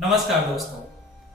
नमस्कार दोस्तों,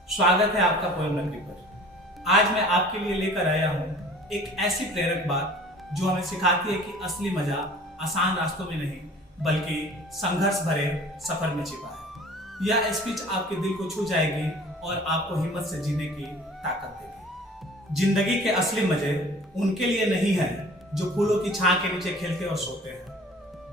स्वागत है आपका पोएम नगरी पर। आज मैं आपके लिए लेकर आया हूँ एक ऐसी प्रेरक बात जो हमें सिखाती है कि असली मजा आसान रास्तों में नहीं बल्कि संघर्ष भरे सफर में छिपा है। यह स्पीच आपके दिल को छू जाएगी और आपको हिम्मत से जीने की ताकत देगी। जिंदगी के असली मजे उनके लिए नहीं है जो फूलों की छां के नीचे खेलते और सोते हैं,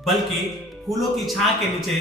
बल्कि फूलों की छां के नीचे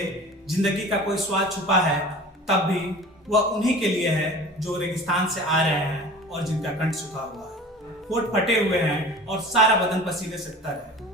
जिंदगी का कोई स्वाद छुपा है, तब भी वह उन्हीं के लिए है जो रेगिस्तान से आ रहे हैं और जिनका कंठ सूखा हुआ है, होंठ फटे हुए हैं और सारा बदन पसीने से तर है।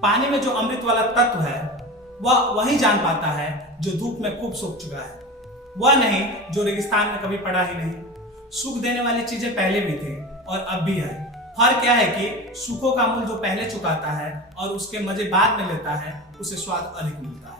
पानी में जो अमृत वाला तत्व है वह वही जान पाता है जो धूप में खूब सूख चुका है, वह नहीं जो रेगिस्तान में कभी पड़ा ही नहीं। सुख देने वाली चीजें पहले भी थी और अब भी है। फर्क क्या है कि सुखों का मूल जो पहले चुकाता है और उसके मजे बाद में लेता है, उसे स्वाद अधिक मिलता है।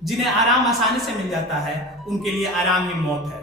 जिन्हें आराम आसानी से मिल जाता है उनके लिए आराम ही मौत है।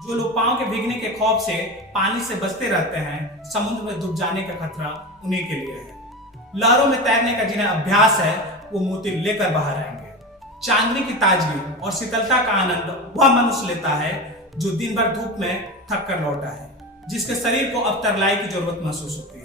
जो लोग पांव के भीगने के खौफ से पानी से बचते रहते हैं, समुद्र में डूब जाने का खतरा उन्हीं के लिए है। लहरों में तैरने का जिन्हें अभ्यास है वो मोती लेकर बाहर आएंगे। चांदनी की ताजगी और शीतलता का आनंद वह मनुष्य लेता है जो दिन भर धूप में थक कर लौटा है, जिसके शरीर को अब तरलाई की जरूरत महसूस होती है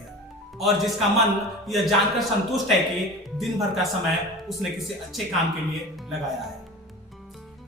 और जिसका मन यह जानकर संतुष्ट है कि दिन भर का समय उसने किसी अच्छे काम के लिए लगाया है।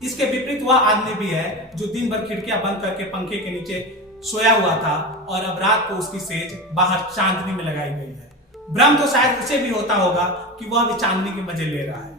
इसके विपरीत वह आदमी भी है जो दिन भर खिड़कियां बंद करके पंखे के नीचे सोया हुआ था और अब रात को उसकी सेज बाहर चांदनी में लगाई गई है। भ्रम तो शायद उसे भी होता होगा कि वह भी चांदनी के मजे ले रहा है,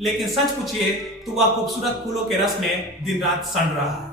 लेकिन सच पूछिए तो वह खूबसूरत फूलों के रस में दिन रात सड़ रहा है।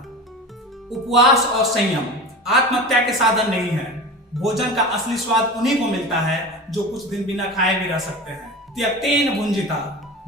उपवास और संयम आत्महत्या के साधन नहीं है। भोजन का असली स्वाद उन्हीं को मिलता है जो कुछ दिन बिना खाए भी रह सकते हैं। त्यक्तेन भुंजिता,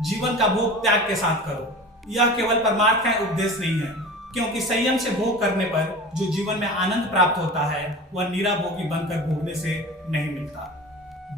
जीवन का भोग त्याग के साथ करो। यह केवल परमार्थ का उपदेश नहीं है, क्योंकि संयम से भोग करने पर जो जीवन में आनंद प्राप्त होता है वह नीरा भोगी बनकर भोगने से नहीं मिलता।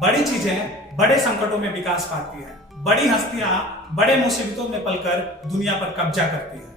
बड़ी चीजें बड़े संकटों में विकास पाती है। बड़ी हस्तियां बड़े मुसीबतों में पलकर दुनिया पर कब्जा करती है।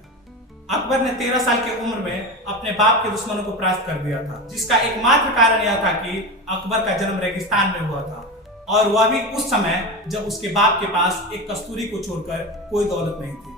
अकबर ने 13 साल की उम्र में अपने बाप के दुश्मनों को परास्त कर दिया था, जिसका एकमात्र कारण यह था कि अकबर का जन्म रेगिस्तान में हुआ था और वह भी उस समय जब उसके बाप के पास एक कस्तूरी को छोड़कर कोई दौलत नहीं थी।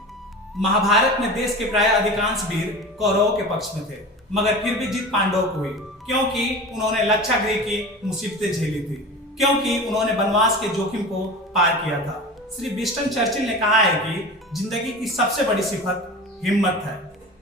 महाभारत में देश के प्राय अधिकांश वीर कौरवों के पक्ष में थे, मगर फिर भी जीत पांडवों को हुई, क्योंकि उन्होंने लक्षागृह की मुसीबतें झेली थी, क्योंकि उन्होंने वनवास के जोखिम को पार किया था। श्री विंस्टन चर्चिल ने कहा है कि जिंदगी की सबसे बड़ी सिफत हिम्मत है।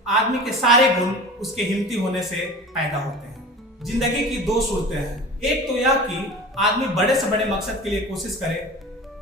आदमी के सारे गुण उसके हिम्मती होने से पैदा होते हैं। जिंदगी की दो सूरतें हैं। एक तो यह कि आदमी बड़े से बड़े मकसद के लिए कोशिश करे,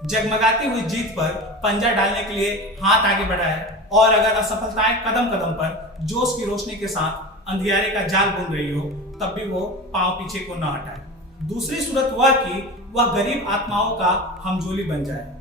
जगमगाती हुई जीत पर पंजा डालने के लिए हाथ आगे बढ़ाए, और अगर असफलताएं कदम कदम पर जोश की रोशनी के साथ अंधियारे का जाल बुन रही हो तब भी वो पांव पीछे को न हटाए। दूसरी सूरत वह कि वह गरीब आत्माओं का हमजोली बन जाए,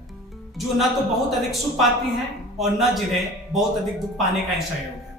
जो न तो बहुत अधिक सुख पाती हैं और न जिन्हें बहुत अधिक दुख पाने का ही संयोग है,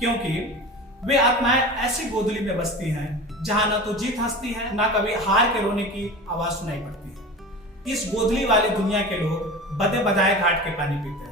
क्योंकि वे आत्माएं ऐसी गोदली में बसती हैं जहां न तो जीत हंसती है न कभी हार के रोने की आवाज सुनाई पड़ती है। इस गोदली वाली दुनिया के लोग बदे बजाए घाट के पानी पीते हैं।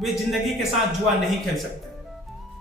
वे जिंदगी के साथ जुआ नहीं खेल सकते।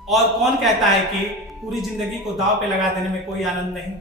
और कौन कहता है कि पूरी जिंदगी को दांव पे लगा देने में कोई आनंद नहीं?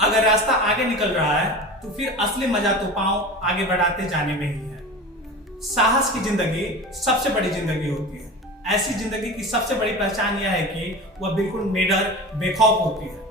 अगर रास्ता आगे निकल रहा है तो फिर असली मजा तो पांव आगे बढ़ाते जाने में ही है। साहस की जिंदगी सबसे बड़ी जिंदगी होती है। ऐसी जिंदगी की सबसे बड़ी पहचान यह है कि वह बिल्कुल निडर बेखौफ होती है।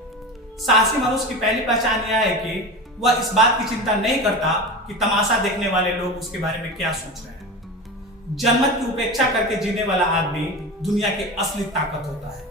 साहसी मनुष्य की पहली पहचान यह है कि वह इस बात की चिंता नहीं करता कि तमाशा देखने वाले लोग उसके बारे में क्या सोच रहे हैं। जनमत की उपेक्षा करके जीने वाला आदमी दुनिया की असली ताकत होता है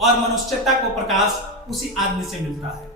और मनुष्यता को प्रकाश उसी आदमी से मिलता है।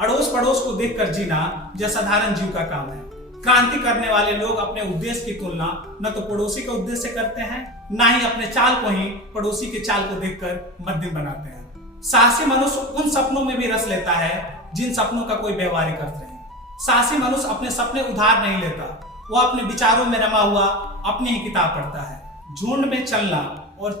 अड़ोस पड़ोस को देखकर जीना यह साधारण जीव का काम है। क्रांति करने वाले लोग अपने उद्देश्य की तुलना न तो पड़ोसी के उद्देश्य से करते हैं, न ही अपने चाल को ही पड़ोसी के चाल को देखकर मध्यम बनाते हैं। साहसी मनुष्य उन सपनों में भी रस लेता है जिन सपनों का कोई व्यवहारिक अर्थ नहीं। साहसी मनुष्य अपने सपने उधार नहीं लेता, वह अपने विचारों में रमा हुआ अपनी ही किताब पढ़ता है। झुंड में चलना और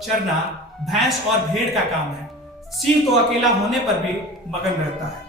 चरना भैंस और भेड़ का काम है। सिंह तो अकेला होने पर भी मगन रहता है।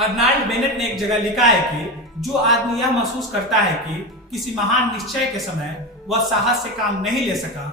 अर्नाल्ड बेनेट ने एक जगह लिखा है कि जो आदमी यह महसूस करता है कि किसी महान निश्चय के समय वह साहस से काम नहीं ले सका,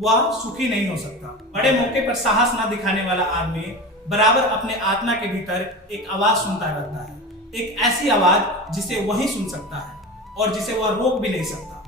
वह सुखी नहीं हो सकता। बड़े मौके पर साहस न दिखाने वाला आदमी बराबर अपने आत्मा के भीतर एक आवाज सुनता रहता है, एक ऐसी आवाज जिसे वही सुन सकता है और जिसे वह रोक भी नहीं सकता।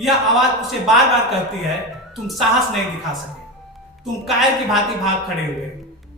यह आवाज उसे बार बार कहती है, तुम साहस नहीं दिखा सके, तुम कायर की भांति भाग खड़े हुए।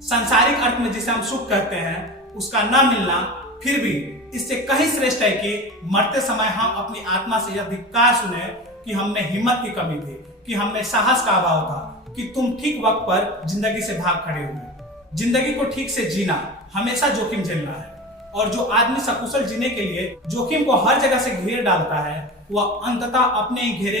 सांसारिक अर्थ में जिसे हम सुख कहते हैं उसका न मिलना फिर भी इससे कहीं श्रेष्ठ है कि मरते समय हम अपनी आत्मा से यह धिक्कार सुने कि हमने हिम्मत की कमी थी, कि हमने साहस का अभाव था, कि तुम ठीक वक्त पर जिंदगी से भाग खड़े हुए। जिंदगी को ठीक से जीना हमेशा जोखिम झेलना है, और जो आदमी सकुशल जीने के लिए जोखिम को हर जगह से घेर डालता है वह अंततः अपने ही घेरे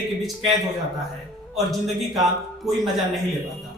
के बीच कैद हो जाता है और जिंदगी का कोई मजा नहीं ले पाता,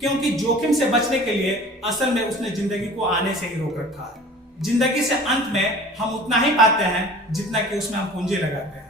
क्योंकि जोखिम से बचने के लिए असल में उसने जिंदगी को आने से ही रोक रखा है। जिंदगी से अंत में हम उतना ही पाते हैं जितना कि उसमें हम पूंजी लगाते हैं।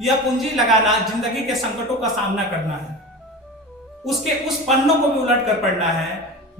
यह पूंजी लगाना जिंदगी के संकटों का सामना करना है, उसके उस पन्नों को भी उलट कर पढ़ना है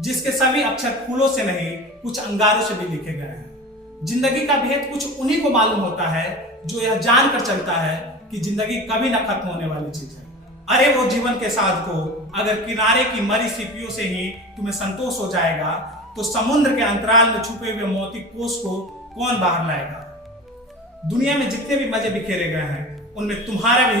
जिसके सभी अक्षर फूलों से नहीं कुछ अंगारों से भी लिखे गए हैं। जिंदगी का भेद कुछ उन्हीं को मालूम होता है जो यह जानकर चलता है कि जिंदगी कभी ना खत्म होने वाली चीज है। अरे वो जीवन के साथ को अगर किनारे की मरी सीपियों से ही तुम्हें संतोष हो जाएगा तो समुद्र के अंतराल में छुपे हुए मोती कोष को कौन बाहर लाएगा। दुनिया में जितने भी मजे बिखेरे गए हैं उनमें तुम्हारा भी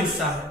हिस्सा है।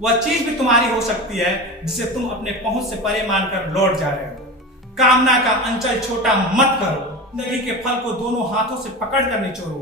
वह चीज भी तुम्हारी हो सकती है जिसे तुम अपने पहुंच से परे मानकर लौट जा रहे हो। कामना का अंचल छोटा मत करो, जिंदगी के फल को दोनों हाथों से पकड़कर निचोड़ो।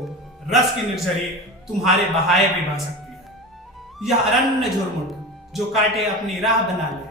रस की निर्झरी तुम्हारे बहाए भी बह सकती है। यह अरण्य झुरमुट जो काटे अपनी राह बना ले,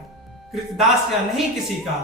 कृतदास या नहीं किसी का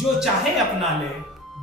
जो चाहे अपना ले।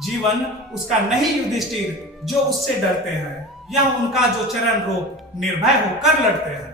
जीवन उसका नहीं युधिष्ठिर जो उससे डरते हैं, यह उनका जो चरण रोक निर्भय होकर लड़ते हैं।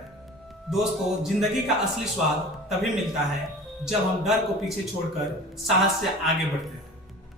दोस्तों, जिंदगी का असली स्वाद तभी मिलता है जब हम डर को पीछे छोड़कर साहस से आगे बढ़ते हैं।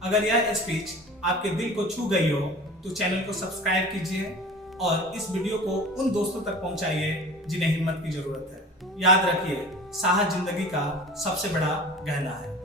अगर यह स्पीच आपके दिल को छू गई हो तो चैनल को सब्सक्राइब कीजिए और इस वीडियो को उन दोस्तों तक पहुंचाइए जिन्हें हिम्मत की जरूरत है। याद रखिए, साहस जिंदगी का सबसे बड़ा गहना है।